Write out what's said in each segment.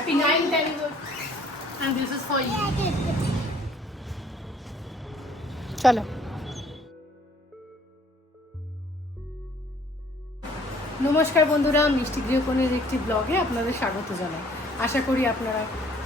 Happy 9th anniversary. And this is for you. চলো। নমস্কার বন্ধুরা, মিষ্টি গৃহকোণের একটি ব্লগে আপনাদের স্বাগত জানাই। আশা করি আপনারা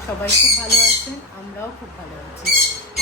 সবাই খুব ভালো আছেন, আমরাও খুব ভালো আছি।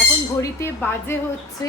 এখন ঘড়িতে বাজে হচ্ছে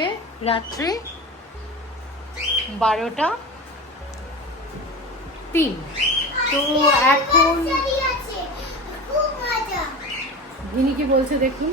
রাত্রে 12:03। তো এখন ভিনি কি বলছে দেখুন।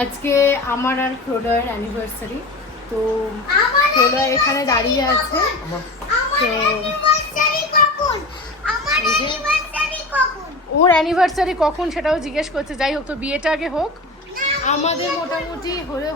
আজকে আমার আর প্রলয়ের অ্যানিভার্সারি। তো প্রলয় এখানে দাঁড়িয়ে আছে। ওর অ্যানিভার্সারি কখন সেটাও জিজ্ঞেস করছে। যাই হোক, তো বিয়েটা আগে হোক। আমাদের মোটামুটি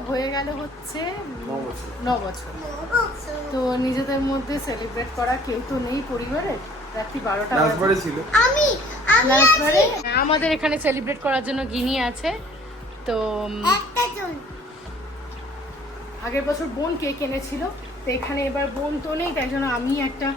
হয়ে গেল হচ্ছে 9 বছর। তো নিজেদের মধ্যে সেলিব্রেট করা কেউ তো নেই পরিবারে। রাত্রি 12টা ছিল। আমাদের এখানে সেলিব্রেট করার জন্য গিনি আছে। তো আগের বছর বোন কেক এনেছিল, তো এখানে এবার বোন তো নেই, তাই জন্য আমি একটা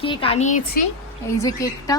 কেক আনিয়েছি। এই যে কেকটা,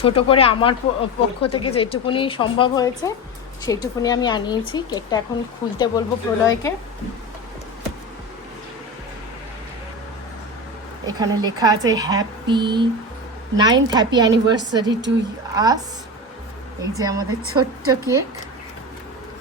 ছোট করে আমার পক্ষ থেকে যেটুকুনি সম্ভব হয়েছে সেইটুকুনি আমি আনিয়েছি। কেকটা এখন খুলতে বলবো প্রলয়কে। এখানে লেখা আছে happy 9th happy anniversary to আস। এই যে আমাদের ছোট্ট কেক।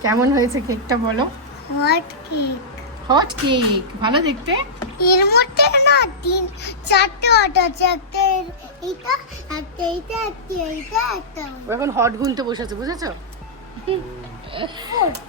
কেমন হয়েছে কেকটা বলো? Hot cake. হট কেক ভালো দেখতে। এর মধ্যে না 3-4টে হট আছে, একটা এইটা, একটা এইটা, একটা এইটা, একটা। এখন হট গুনতে বসেছে, বুঝেছো?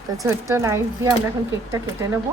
তো ছোট্ট নাইফ দিয়ে আমরা এখন কেকটা কেটে নেবো।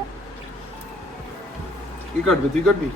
কি কাটবে? তুই কাটবি?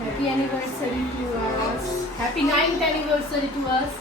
Happy anniversary to us. Happy 9th anniversary to us.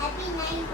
Happy 9th।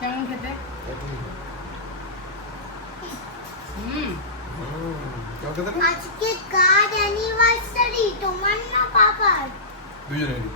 কেমন খেতে? আজকে কার অ্যানিভার্সারি, তোমার না পাপার? দুজনেরই।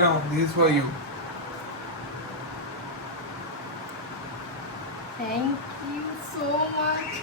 নাও, this is for you. Thank you so much.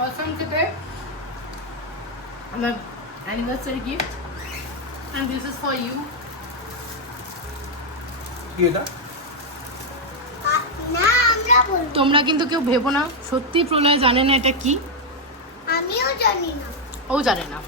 Awesome today. My anniversary gift, and this is for you. কি এটা? না, আমরা বলবো। তোমরা কিন্তু কেউ ভেবো না, সত্যি প্রলয় জানে না এটা কি। আমিও জানি না। ও জানে না।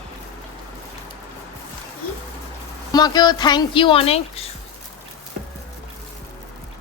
তোমাকেও থ্যাংক ইউ অনেক।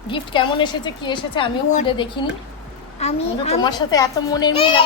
গিফট কেমন এসেছে, কি এসেছে আমিও খুলে দেখিনি। কিন্তু তোমার সাথে এত মনের মিল।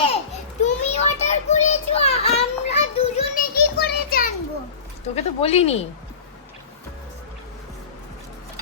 তুমি অর্ডার করেছো, আমরা দুজনে কি করে জানবো? তোকে তো বলিনি।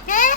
হ্যাঁ,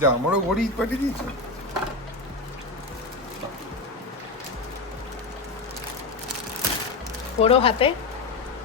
যা, আমারও ঘড়ি পাঠিয়ে দিয়েছে। বড় হাতে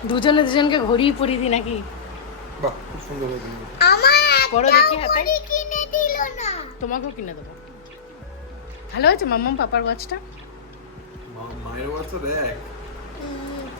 দুজনে দুজনকে ঘড়ি পরিয়ে দিই নাকি? বাহ, খুব সুন্দর হয়েছে। আমার বড় একটা দেখি হাতে। ঘড়ি কিনে দিল না। তোমাকেও কিনে দেবো। ভালো হয়েছে মাম্মাম পাপার ওয়াচটা। মায়ের ওয়াচটা দেখ।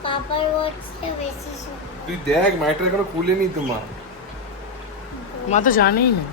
পাপার ওয়াচটা বেশি সুন্দর। তুই দেখ, মায়েরটা এখনো খুলেনি তোমার। মা তো জানেই না।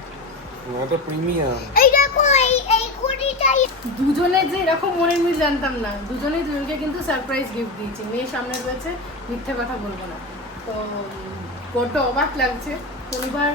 ওটা প্রিমিয়াম। এই দেখো, এই ঘড়িটাই। দুজনে যে এরকম মনের মিল জানতাম না। দুজনেই দুজনকে কিন্তু সারপ্রাইজ গিফট দিয়েছি। মেয়ে সামনে রয়েছে, মিথ্যে কথা বলবো না। তো বড্ড অবাক লাগছে, পরিবার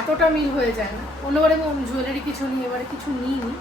এতটা মিল হয়ে যায় না। অন্যবারে জুয়েলারি কিছু নিই, এবারে কিছু নিইনি।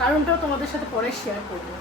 কারণটাও তোমাদের সাথে পরে শেয়ার করবো।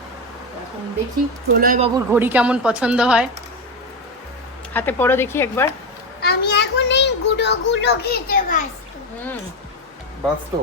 এখন দেখি প্রলয় বাবুর ঘড়ি কেমন পছন্দ হয়। হাতে পড়ো দেখি একবার। আমি এখন এই গুঁড়ো খেতে ব্যস্ত। ব্যস্ত?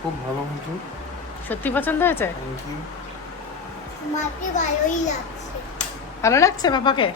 খুব ভালো হয়েছে। সত্যি পছন্দ হয়েছে? Thank you. মাকে ভালোই লাগছে। ভালো লাগছে বাবাকে?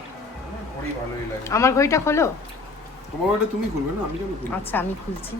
ঘড়ি ভালোই লাগে। আমার ঘড়িটা খোলো। তোমার ওটা তুমি খুলবে না, আমি কেন খুলবো? আচ্ছা আমি খুলছি।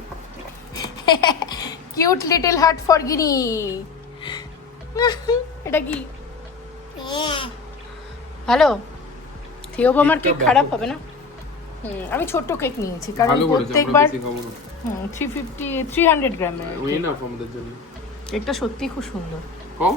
কিউট লিটল হার্ট ফর গিনি। এটা কি হ্যাঁ ভালো? থিও বামার কেকটা কেক খারাপ ব্যাপক। হবে না? আমি ছোট্ট কেক নিয়েছি কারণ ভালো করেছে, আমরা প্রত্যেকবার বেশি খাবো না। 300 গ্রামের ওই না আমাদের জন্য। কেকটা সত্যি খুব সুন্দর। কম?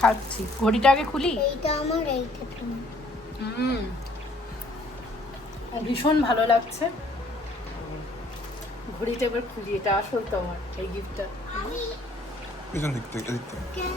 খাচ্ছি, ঘড়িটা আগে খুলি। এইটা আমার, এইটা তোমার। ভীষণ ভালো লাগছে। ঘড়িটা এবার খুলি, এটা আসল তো আমার এই গিফটটা। পিছন দিক থেকে দিতে কেন?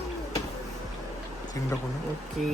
চিন্তা করো। ওকে,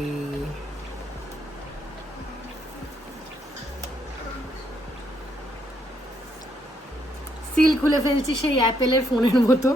সিল খুলে ফেলছি সেই অ্যাপেলের ফোনের মতো।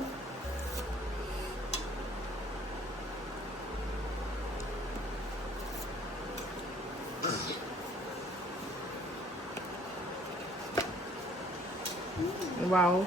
ওয়াও,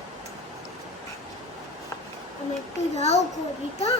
আমি একটু যাও কবিতা।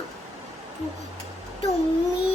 তুমি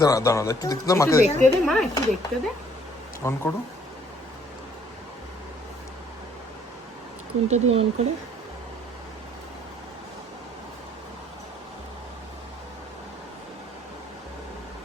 দাঁড়া দাঁড়া একটু দেখতে দাও, একটু মাকে দেখতে দে মা, একটু দেখতে দে। অন করো। কোনটা দিয়ে অন করে?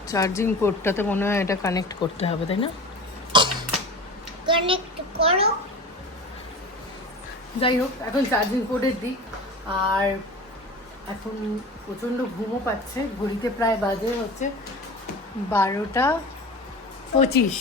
চার্জিং পোর্টটাতে মনে হয় এটা কানেক্ট করতে হবে, তাই না? কানেক্ট করো। যাই হোক, এখন চার্জিং পোর্টের দিক। আর এখন প্রচণ্ড ঘুমও পাচ্ছে। ঘড়িতে প্রায় বাজে হচ্ছে 12:25।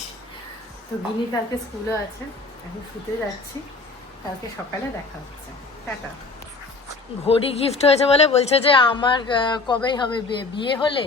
তো গিনি কালকে স্কুলে আছে, এখন শুতে যাচ্ছি। কালকে সকালে দেখা হচ্ছে। টাটা। ঘড়ি গিফট হয়েছে বলে বলছে যে আমার কবে হবে বিয়ে হলে।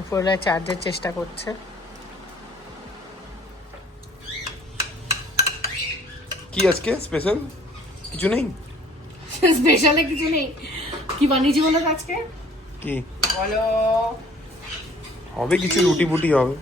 উপরে চার্জের চেষ্টা করছে। কি আজকে স্পেশাল কিছু নেই? স্পেশালে কিছু নেই। কি বানিয়েছি বলো তো আজকে? কি বলো। হবে? কিছু রুটি ফুটি হবে।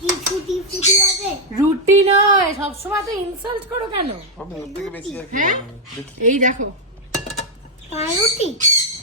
কি ফুটি ফুটি হবে? রুটি নয়, সবসময় তো ইনসাল্ট করো কেন? হবে, ওর থেকে বেশি আর কি হ্যাঁ? বানাবে। দেখি এই দেখো, পাউরুটি।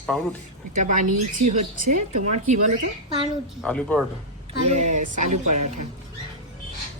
পাউরুটি, এটা বানিয়েছি হচ্ছে তোমার কি বলো তো? পাউরুটি। আলু পরোটা। Yes, আলু পরাঠা।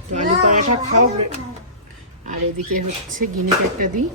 তো আলু পরাঠা খাও। আর এদিকে হচ্ছে গিনিকে একটা দিই,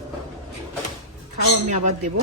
খাও, আমি আবার দেবো।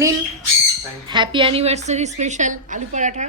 নীল, হ্যাপি অ্যানিভার্সারি স্পেশাল আলু পরাঠা।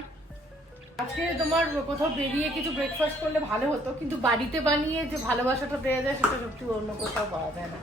আজকে তোমার কোথাও বেরিয়ে কিছু ব্রেকফাস্ট করলে ভালো হতো, কিন্তু বাড়িতে বানিয়ে যে ভালোবাসাটা দেওয়া যায় সেটা সত্যি অন্য কোথাও পাওয়া যায় না।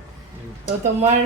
তো তোমার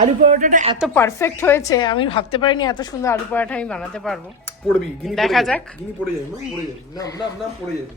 আলু পরোটাটা এত পারফেক্ট হয়েছে, আমি ভাবতে পারিনি এত সুন্দর আলু পরোটা আমি বানাতে পারবো। পড়বি গিনি, দেখা যাক। গিনি পড়ে যাবে, পড়ে যাবে না না না পড়ে যাবে।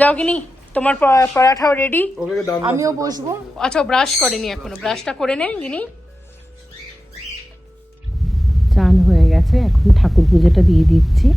যাও গিনি, তোমার পরাঠাও রেডি, ওকে দাও। আমিও বসবো। আচ্ছা, ব্রাশ করেনি এখনো, ব্রাশটা করে নে গিনি। চান হয়ে গেছে, এখন ঠাকুর পুজোটা দিয়ে দিচ্ছি।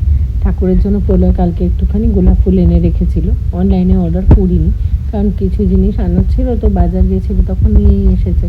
ঠাকুরের জন্য প্রলয় কালকে একটুখানি গোলাপ ফুল এনে রেখেছিল, অনলাইনে অর্ডার করিনি কারণ কিছু জিনিস আনার ছিল, তো বাজার গিয়েছিল তখন নিয়েই এসেছে।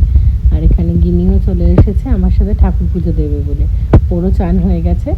আর এখানে গিনিও চলে এসেছে আমার সাথে ঠাকুর পুজো দেবে বলে। পুরো চান হয়ে গেছে,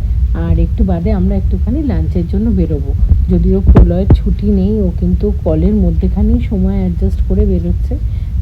আর একটু বাদে আমরা একটুখানি লাঞ্চের জন্য বেরোবো। যদিও প্রলয়ের ছুটি নেই, ও কিন্তু কলের মধ্যেখানেই সময় অ্যাডজাস্ট করে বেরোচ্ছে।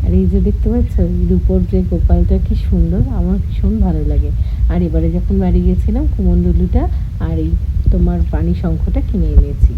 আর এই যে দেখতে পাচ্ছ এর উপর যে গোপালটা কি সুন্দর, আমার ভীষণ ভালো লাগে। আর এবারে যখন বাড়ি গেছিলাম কুমন্ডলুটা আর এই তোমার পানি শঙ্খটা কিনে এনেছি।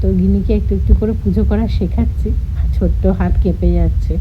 তো গিনিকে একটু একটু করে পুজো করা শেখাচ্ছি, ছোট্ট হাত কেঁপে যাচ্ছে।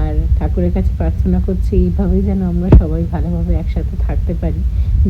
আর ঠাকুরের কাছে প্রার্থনা করছি এইভাবেই যেন আমরা সবাই ভালোভাবে একসাথে থাকতে পারি।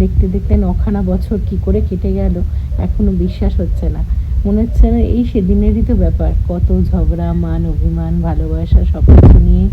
দেখতে দেখতে 9খানা বছর কি করে কেটে গেল এখনো বিশ্বাস হচ্ছে না। মনে হচ্ছে না এই সেদিনেরই তো ব্যাপার, কত ঝগড়া, মান অভিমান, ভালোবাসা সব কিছু নিয়ে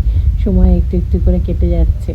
সময় একটু একটু করে কেটে যাচ্ছে।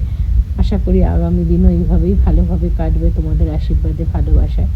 আশা করি আগামী দিনও এইভাবেই ভালোভাবে কাটবে তোমাদের আশীর্বাদে, ভালোবাসায়।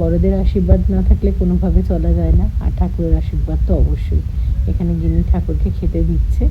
বড়দের আশীর্বাদ না থাকলে কোনোভাবে চলা যায় না, আর ঠাকুরের আশীর্বাদ তো অবশ্যই। এখানে গিনি ঠাকুরকে খেতে দিচ্ছে।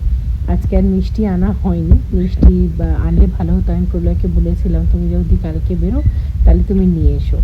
আজকে আর মিষ্টি আনা হয়নি, মিষ্টি বা আনলে ভালো হতো। আমি প্রলয়কে বলেছিলাম তুমি যদি কালকে বেরো তাহলে তুমি নিয়ে এসো,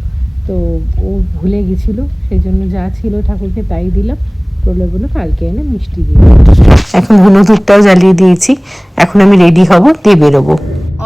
তো ও ভুলে গেছিলো, সেই জন্য যা ছিল ঠাকুরকে তাই দিলাম। প্রলয় বলে কালকে এনে মিষ্টি দিয়ে। এখন ধুনো ধূপটাও জ্বালিয়ে দিয়েছি, এখন আমি রেডি হব, দিয়ে বেরোবো।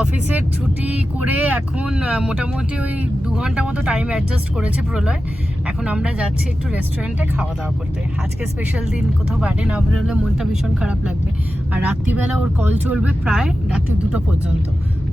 অফিসের ছুটি করে এখন মোটামুটি ওই 2 ঘন্টা মতো টাইম অ্যাডজাস্ট করেছে প্রলয়। এখন আমরা যাচ্ছি একটু রেস্টুরেন্টে খাওয়া দাওয়া করতে। আজকে স্পেশাল দিন, কোথাও বাইরে না বেরোলে মনটা ভীষণ খারাপ লাগবে। আর রাত্রিবেলা ওর কল চলবে প্রায় রাত্রি 2টা পর্যন্ত,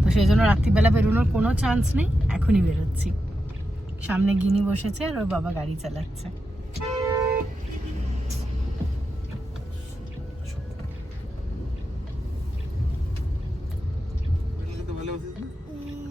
তো সেই জন্য রাত্রিবেলা বেরোনোর কোনো চান্স নেই, এখনই বেরোচ্ছি। সামনে গিনি বসেছে আর ওর বাবা গাড়ি চালাচ্ছে।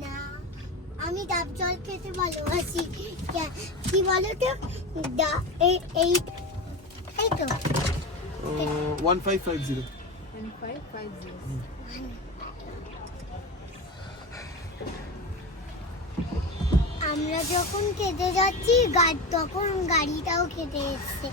না, আমি ডাব জল খেতে ভালোবাসি। কি বলো তো, এই তো 1550. আমরা যখন খেতে যাচ্ছি তখন গাড়িটাও খেতে এসছে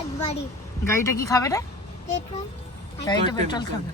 একবারই। গাড়িটা কি খাবে রে? দেখুন, গাড়িটা পেট্রোল খাবে।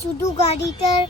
শুধু গাড়িটার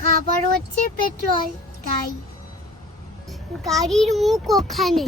খাবার হচ্ছে পেট্রোল, তাই গাড়ির মুখ ওখানে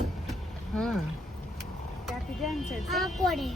পরে।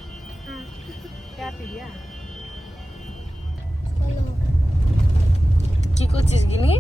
কি করছিস গিনি?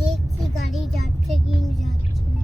দেখছি গাড়ি যাচ্ছে কি যাচ্ছে না,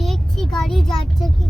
দেখছি গাড়ি যাচ্ছে কি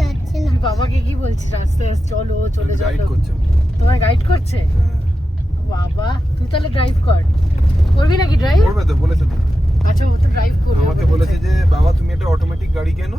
যাচ্ছে না। বাবাকে কি বলছিস? রাস্তায় চলো চলে গাইড চলো, করছে। তোমায় গাইড করছে? বাবা তুই তাহলে ড্রাইভ করবি নাকি ড্রাইভ? করবে তো, বলেছে তো। আচ্ছা ও তো ড্রাইভ করবে। আমাকে বলেছে যে বাবা তুমি একটা অটোমেটিক গাড়ি কেনো।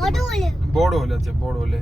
বড় হলে বড় হলে, আচ্ছা বড় হলে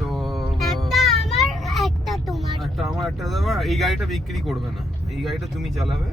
তো একটা আমার একটা তোমার। একটা আমার একটা দেওয়া। এই গাড়িটা বিক্রি করবে না, এই গাড়িটা তুমি চালাবে,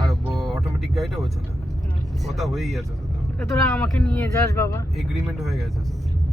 আর অটোমেটিক গাড়িটা ও চালাবে। কথা হয়েই গেছে, তোরা আমাকে নিয়ে যাস বাবা। এগ্রিমেন্ট হয়ে গেছে।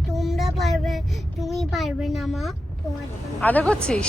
তোমরা পারবে, তুমি পারবে না মা। তোমার আদর করছিস?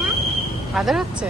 না, আদর হচ্ছে?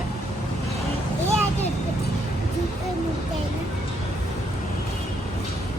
এই আগে জিপে মুখে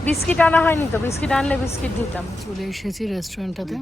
বিস্কিট আনা হয়নি তো, বিস্কিট আনলে বিস্কিট দিতাম। চলে এসেছি রেস্টুরেন্টটাতে।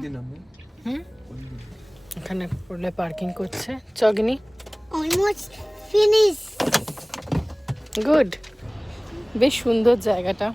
হুম, এখানে পড়লে পার্কিং করছে। চগনি অলমোস্ট ফিনিশ। গুড, বেশ সুন্দর জায়গাটা।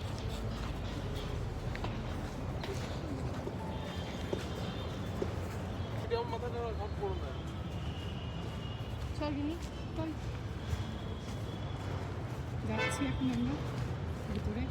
যাচ্ছি এখন আমরা ভিতরে।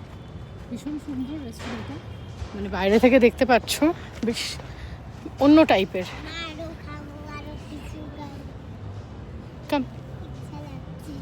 ভীষণ সুন্দর রেস্টুরেন্টটা, মানে বাইরে থেকে দেখতে পাচ্ছ বেশ অন্য টাইপের। আরো খাবো, আরো কিছু খাবো। কাম ইচ্ছা লাগছে।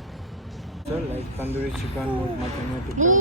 Sir, like tandoori chicken, mutton tikka,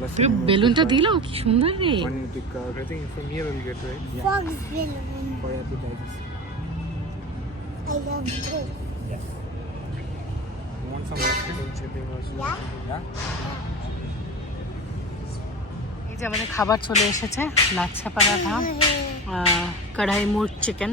lassi বেলুনটা দিল কি সুন্দর রে। paneer tikka. I think from here we'll get right. Fox balloon. For appetizers. I love this. You want some vegetable chili also? Yeah? Yeah. এই যে আমাদের খাবার চলে এসেছে, লাচ্ছা পরাঠা, কড়াই মুড় চিকেন,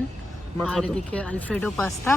আর এদিকে আলফ্রেডো পাস্তা।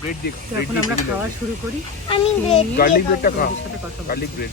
ব্রেড দিয়ে তো এখন আমরা খাওয়া শুরু করি। আমি ব্রেড গার্লিক ব্রেডটা খা, সাথে কথা বলি। গার্লিক ব্রেড,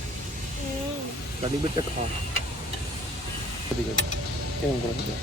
গার্লিক ব্রেডটা খা। ঠিক আছে, কেমন করে খেতে?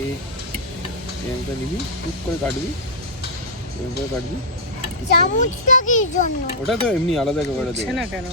এই এমটা নিবি, টুক করে কাটবি, এরকম করে কাটবি। চামচটা কি জন্য? ওটা তো এমনি আলাদা করে হচ্ছে দেবে। না কেন?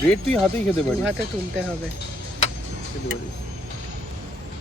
ব্রেড তুই হাতেই খেতে পারিস, হাতে তুলতে হবে। খেতে পারিস।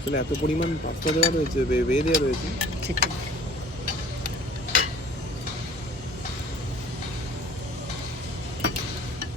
তাহলে এত পরিমাণ পাস্তা দেওয়া রয়েছে, বেয়ে দেওয়া রয়েছে। ঠিক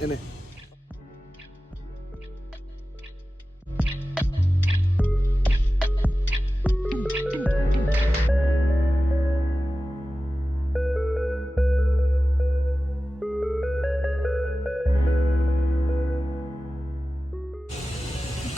এনে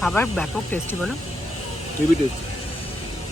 খাবার ব্যাপক টেস্টি, বলো। Heavy taste.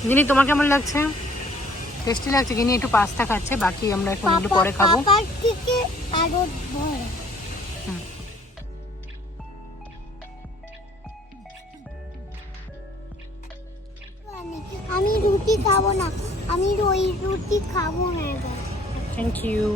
জিনি তোমার কেমন লাগছে? টেস্টি লাগছে। জিনি একটু পাস্তা খাচ্ছে, বাকি আমরা এখন একটু পরে খাবো। পাপার থেকে আরো বড়। আমি রুটি খাবো না, আমি ওই রুটি খাবো না এবার। Thank you.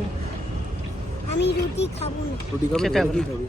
আমি রুটি খাবো না। রুটি খাবি? খেতে হবে রুটি না। খাবি?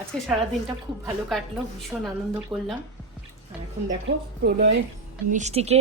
আজকে সারাদিনটা খুব ভালো কাটলো, ভীষণ আনন্দ করলাম। আর এখন দেখো প্রলয় মিষ্টিকে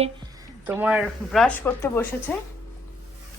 তোমার ব্রাশ করতে বসেছে,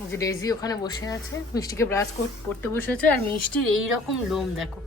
ওই যে ডেজি ওখানে বসে আছে, মিষ্টিকে ব্রাশ করতে বসেছে। আর মিষ্টির এই রকম লোম দেখো,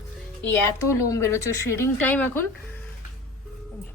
এই এত লোম বেরোচ্ছে। শেডিং টাইম এখন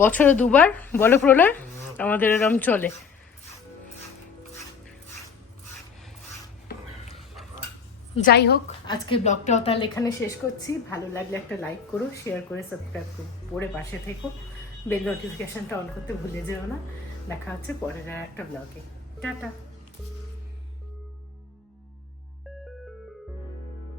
বছরে 2 বার, বলো প্রলয়, আমাদের এরম চলে। যাই হোক, আজকে ব্লগটাও তাহলে এখানে শেষ করছি। ভালো লাগলে একটা লাইক করো, শেয়ার করে সাবস্ক্রাইব করে পাশে থেকো, বেল নোটিফিকেশনটা অন করতে ভুলে যেও না। দেখা হচ্ছে পরের আর একটা ব্লগে। টাটা।